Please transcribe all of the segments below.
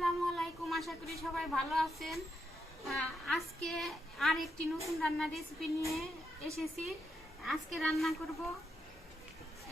আসসালামু আলাইকুম। আশা করি সবাই ভালো আছেন। আজকে আর একটি নতুন রান্নার রেসিপি নিয়ে এসেছি। আজকে রান্না করব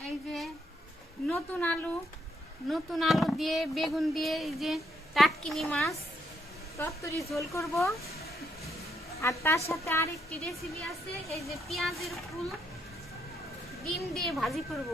এই যে নতুন আলু দিয়ে বেগুন দিয়ে এই যে টাটকিনি মাছ তরকারি ঝোল করব। আর তার সাথে আর একটি রেসিপি আছে, এই যে পেঁয়াজের ফুল ডিম দিয়ে ভাজি করব।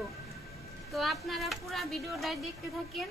তো আপনারা পুরো ভিডিওটা দেখতে থাকেন।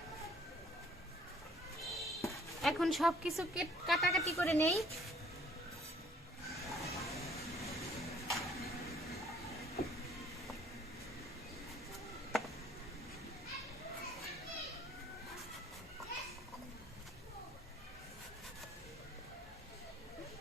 এখন সবকিছু কাটাকাটি করে নেই।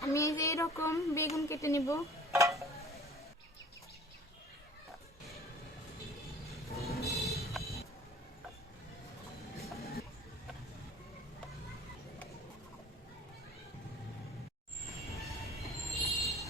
আমি এই যে এরকম বেগুন কেটে নিব।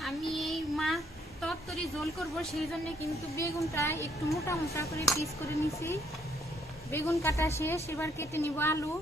আমি এই মাছ তরকারি ঝোল করব, সেই জন্য কিন্তু বেগুনটা একটু মোটা মোটা করে পিস করে নিছি। বেগুন কাটা শেষ, এবার কেটে নিব আলু।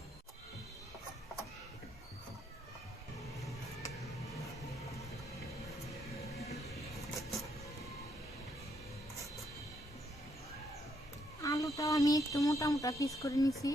আলুটাও আমি একটু মোটা মোটা পিস করে নিছি।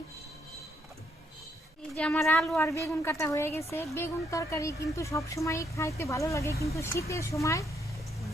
এই যে আমার আলু আর বেগুন কাটা হয়ে গেছে। বেগুন তরকারি কিন্তু সব সময় খাইতে ভালো লাগে, কিন্তু শীতের সময়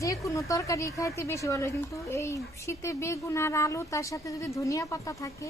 যে কোনো তরকারি খাইতে বেশি ভালো লাগে। কিন্তু এই শীতে বেগুন আর আলু তার সাথে যদি ধনিয়া পাতা থাকে,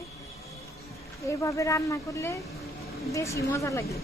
এইভাবে রান্না করলে বেশি মজা লাগে।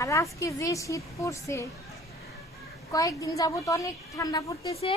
আর আজকে যে শীত পড়ছে, কয়েকদিন যাবত অনেক ঠান্ডা পড়তেছে।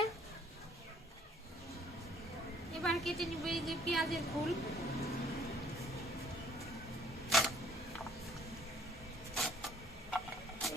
এবার কেটে নিব এই যে পেঁয়াজের ফুল।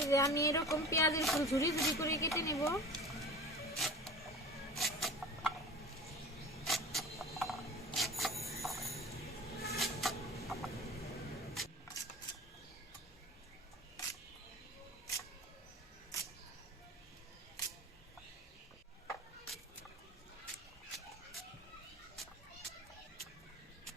এই যে আমি এরকম পেঁয়াজের ফুল ঝুরি ঝুরি করে কেটে নেব।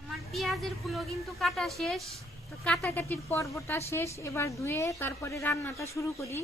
আমার পেঁয়াজের ফুলও কিন্তু কাটা শেষ। তো কাটাকাটির পর্বটা শেষ। এবার ধুয়ে তারপরে রান্নাটা শুরু করি।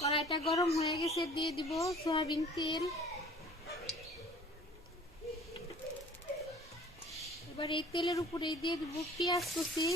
কড়াইটা গরম হয়ে গেছে, দিয়ে দিব সয়াবিন তেল। এবার এই তেলের উপরে দিয়ে দিব পেঁয়াজ কুচি,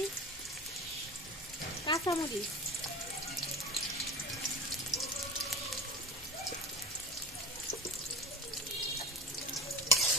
কাঁচামরিচ।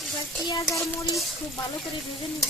এবার পেঁয়াজ আর মরিচ খুব ভালো করে ভেজে নিব।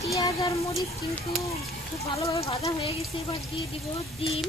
পেঁয়াজ আর মরিচ কিন্তু খুব ভালোভাবে ভাজা হয়ে গেছে। এবার দিয়ে দিব ডিম।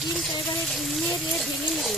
ডিমটা এবারে নেড়ে ভেঙে নেব।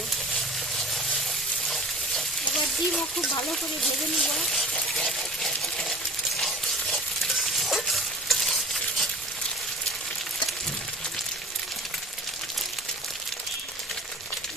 এবার ডিমও খুব ভালো করে ভেজে নেব।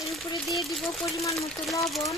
এর উপরে দিয়ে দিব পরিমাণ মতো লবণ,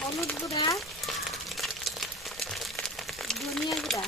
হলুদ গুঁড়া, ধনিয়া গুঁড়া।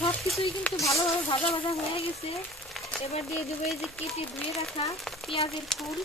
সবকিছুই কিন্তু ভালোভাবে ভাজা ভাজা হয়ে গেছে। এবার দিয়ে দেবো এই যে কেটে ধুয়ে রাখা পেঁয়াজের ফুল।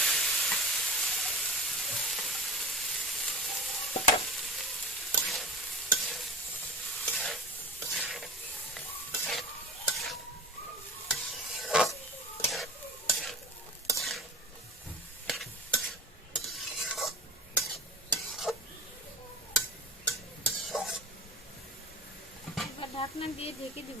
ঢাকনা দিয়ে ঢেকে দিব।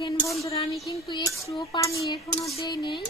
দেখেন বন্ধুরা, আমি কিন্তু একটু পানি এখনো দেই নেই।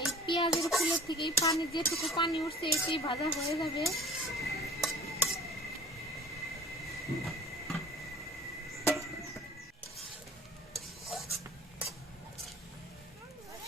এই পেঁয়াজের ফুলের থেকে পানি, যেটুকু পানি উঠছে এতেই ভাজা হয়ে যাবে।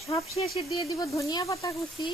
সব শেষে দিয়ে দিব ধনিয়া পাতা কুচি।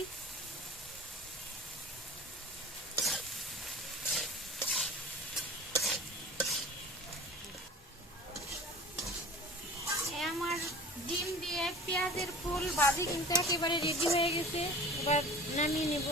আমার ডিম দিয়ে পেঁয়াজের ফুল ভাজি কিন্তু একেবারে রেডি হয়ে গেছে। এবার নামিয়ে নেব।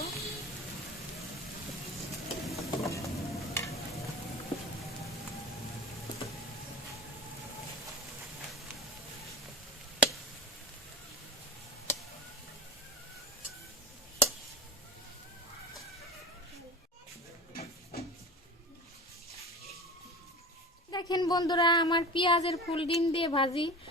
দেখেন বন্ধুরা, আমার পেঁয়াজের ফুল ডিম দিয়ে ভাজি,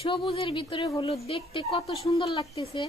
সবুজের ভিতরে হলুদ, দেখতে কত সুন্দর লাগতেছে।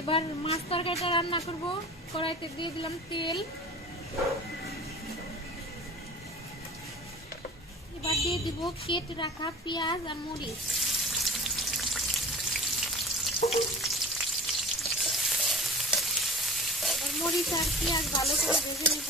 এবার মাছ তরকারিটা রান্না করব। কড়াইতে দিয়ে দিলাম তেল। এবার দিয়ে দিব কেটে রাখা পেঁয়াজ আর মরিচ। এবার মরিচ আর পেঁয়াজ ভালো করে ভেজে নেব।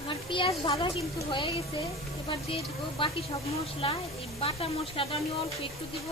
আমার পেঁয়াজ ভাজা কিন্তু হয়ে গেছে। এবার দিয়ে দিব বাকি সব মশলা। এই বাটা মশলাটা আমি অল্প একটু দিব।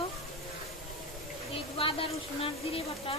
দিয়ে দিব আদা রসুন আর জিরে বাটা।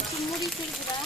একটু মরিচের গুঁড়া,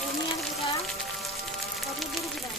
ধনিয়ার গুঁড়া, হলুদের গুঁড়া,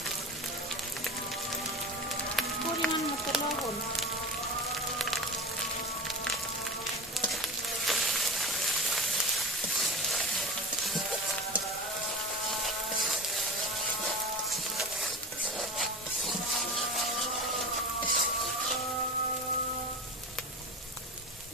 পরিমাণ মতো লবণ।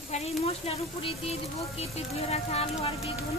এবার এই মশলার উপরে দিয়ে দিব কেটে ধুয়ে রাখা আলু আর বেগুন।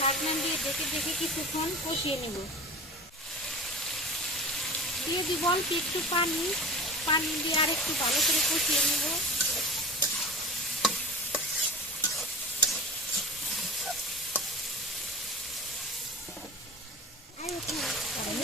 ঢাকনা দিয়ে ঢেকে ঢেকে কিছুক্ষণ কষিয়ে নেব। দিয়ে দিব অল্প একটু পানি। পানি দিয়ে আর একটু ভালো করে কষিয়ে নেব।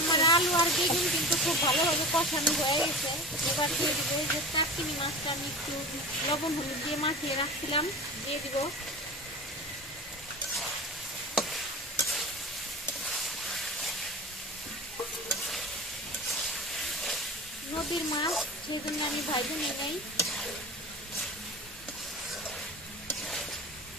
আমার আলু আর বেগুন কিন্তু খুব ভালোভাবে কষানো হয়ে গেছে। এবার দিয়ে দিব যে টাটকিনি মাছটা আমি একটু লবণ হলুদ দিয়ে মাখিয়ে রাখছিলাম, দিয়ে দিব। নদীর মাছ, সেই জন্য আমি ভাইজে নিয়ে যাই।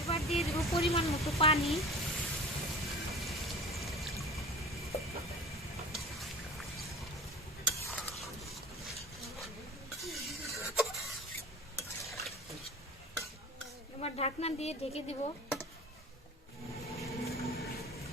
এবার দিয়ে দেবো পরিমাণ মতো পানি। এবার ঢাকনা দিয়ে ঢেকে দিব।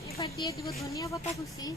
এবার দিয়ে দিব ধনিয়া পাতা কুচি।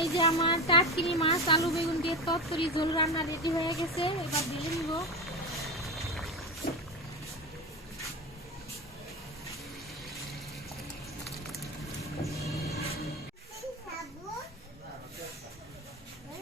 এই যে আমার টাটকিনি মাছ আলু বেগুন দিয়ে তরকারি ঝোল রান্না রেডি হয়ে গেছে। এবার দিয়ে নিব।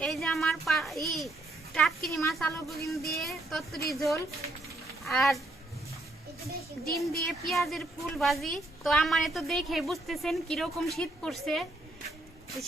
এই যে আমার টাটকিনি মাছ আলু বেগুন দিয়ে তরকারি ঝোল আর ডিম দিয়ে পেঁয়াজের ফুল ভাজি। তো আমার তো দেখে বুঝতেছেন কিরকম শীত পড়ছে।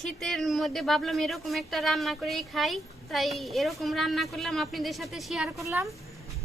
শীতের মধ্যে ভাবলাম এরকম একটা রান্না করেই খাই, তাই এরকম রান্না করলাম, আপনাদের সাথে শেয়ার করলাম।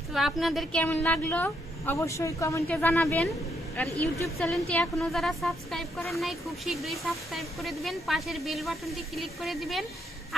তো আপনাদের কেমন লাগলো অবশ্যই কমেন্টে জানাবেন। আর ইউটিউব চ্যানেলটি এখনো যারা সাবস্ক্রাইব করেন নাই খুব শীঘ্রই সাবস্ক্রাইব করে দিবেন, পাশের বেল বাটনটি ক্লিক করে দিবেন।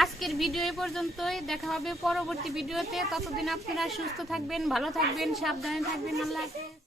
আজকের ভিডিও এ পর্যন্তই, দেখা হবে পরবর্তী ভিডিওতে। ততদিন আপনারা সুস্থ থাকবেন, ভালো থাকবেন, সাবধানে থাকবেন। আল্লাহ হাফেজ।